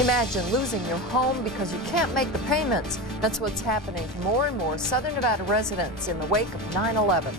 Imagine losing your home because you can't make the payments. That's what's happening to more and more Southern Nevada residents in the wake of 9/11.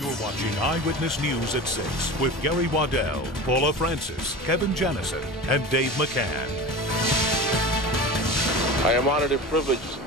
You're watching Eyewitness News at 6 with Gary Waddell, Paula Francis, Kevin Jennison, and Dave McCann. I am honored and privileged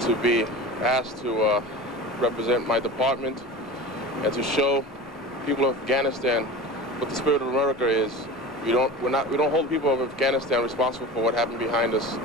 to be asked to represent my department and to show people of Afghanistan what the spirit of America is. We don't hold people of Afghanistan responsible for what happened behind us.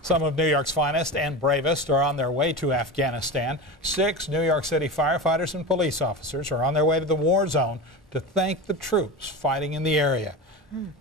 Some of New York's finest and bravest are on their way to Afghanistan. 6 New York City firefighters and police officers are on their way to the war zone to thank the troops fighting in the area.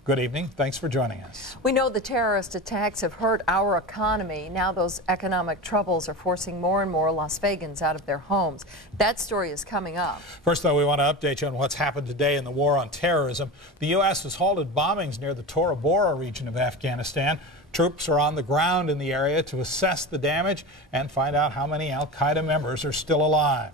Good evening. Thanks for joining us. We know the terrorist attacks have hurt our economy. Now those economic troubles are forcing more and more Las Vegans out of their homes. That story is coming up. First, though, we want to update you on what's happened today in the war on terrorism. The U.S. has halted bombings near the Tora Bora region of Afghanistan. Troops are on the ground in the area to assess the damage and find out how many al-Qaeda members are still alive.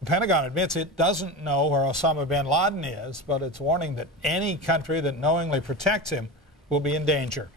The Pentagon admits it doesn't know where Osama bin Laden is, but it's warning that any country that knowingly protects him will be in danger.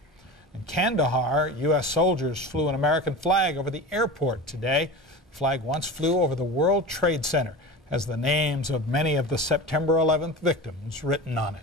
In Kandahar, U.S. soldiers flew an American flag over the airport today. The flag once flew over the World Trade Center, has the names of many of the September 11th victims written on it.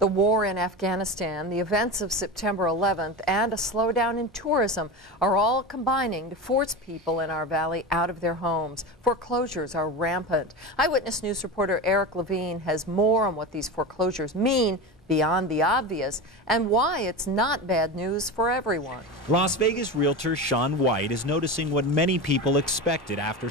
The war in Afghanistan, the events of September 11th, and a slowdown in tourism are all combining to force people in our valley out of their homes. Foreclosures are rampant. Eyewitness News reporter Erik Levine has more on what these foreclosures mean beyond the obvious and why it's not bad news for everyone. Las Vegas realtor Sean White is noticing what many people expected after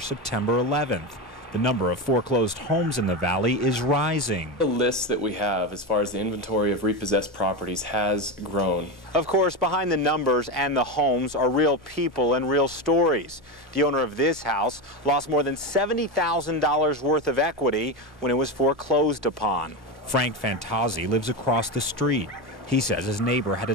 September 11th. The number of foreclosed homes in the valley is rising. The list that we have as far as the inventory of repossessed properties has grown. Of course, behind the numbers and the homes are real people and real stories. The owner of this house lost more than $70,000 worth of equity when it was foreclosed upon. Frank Fantazzi lives across the street. He says his neighbor had to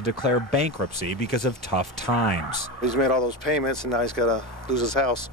declare bankruptcy because of tough times. He's made all those payments and now he's got to lose his house.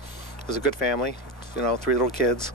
There's a good family, you know, 3 little kids,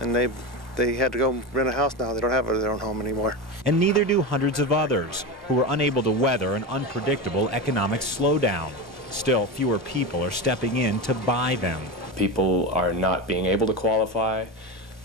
and they had to go rent a house now. They don't have their own home anymore. And neither do hundreds of others who are unable to weather an unpredictable economic slowdown. Still, fewer people are stepping in to buy them. People are not being able to qualify,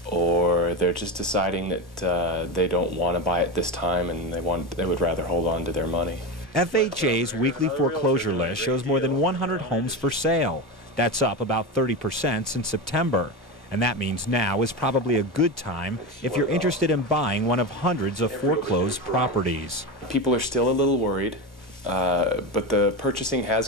or they're just deciding that they don't want to buy it this time and they would rather hold on to their money. FHA's weekly foreclosure list shows more than 100 homes for sale. That's up about 30% since September. And that means now is probably a good time if you're interested in buying one of hundreds of foreclosed properties. People are still a little worried, but the purchasing has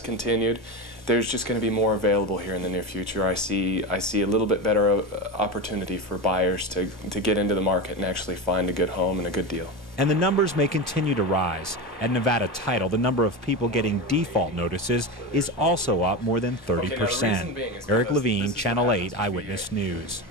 continued. There's just going to be more available here in the near future. I see a little bit better opportunity for buyers to get into the market and actually find a good home and a good deal. And the numbers may continue to rise. At Nevada Title, the number of people getting default notices is also up more than 30%. Erik Levine, Channel 8 Eyewitness News.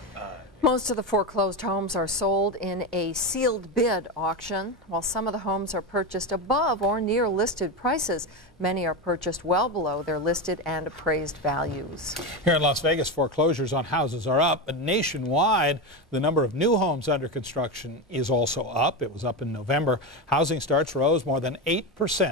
Most of the foreclosed homes are sold in a sealed bid auction. While some of the homes are purchased above or near listed prices, many are purchased well below their listed and appraised values. Here in Las Vegas, foreclosures on houses are up, but nationwide, the number of new homes under construction is also up. It was up in November. Housing starts rose more than 8%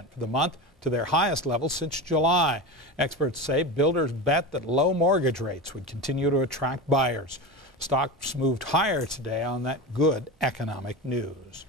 for the month to their highest level since July. Experts say builders bet that low mortgage rates would continue to attract buyers. Stocks moved higher today on that good economic news.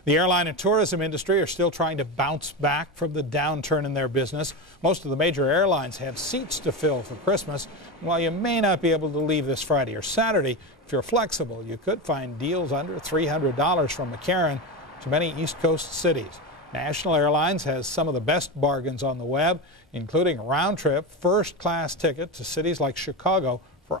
The airline and tourism industry are still trying to bounce back from the downturn in their business. Most of the major airlines have seats to fill for Christmas. And while you may not be able to leave this Friday or Saturday, if you're flexible, you could find deals under $300 from McCarran to many East Coast cities. National Airlines has some of the best bargains on the web, including a round-trip first-class ticket to cities like Chicago for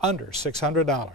under $600.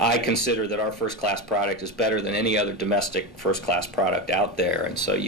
I consider that our first-class product is better than any other domestic first-class product out there, and so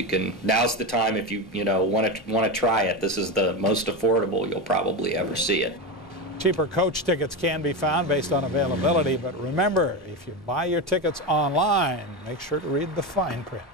now's the time if you want to try it. This is the most affordable you'll probably ever see it. Cheaper coach tickets can be found based on availability, but remember, if you buy your tickets online, make sure to read the fine print.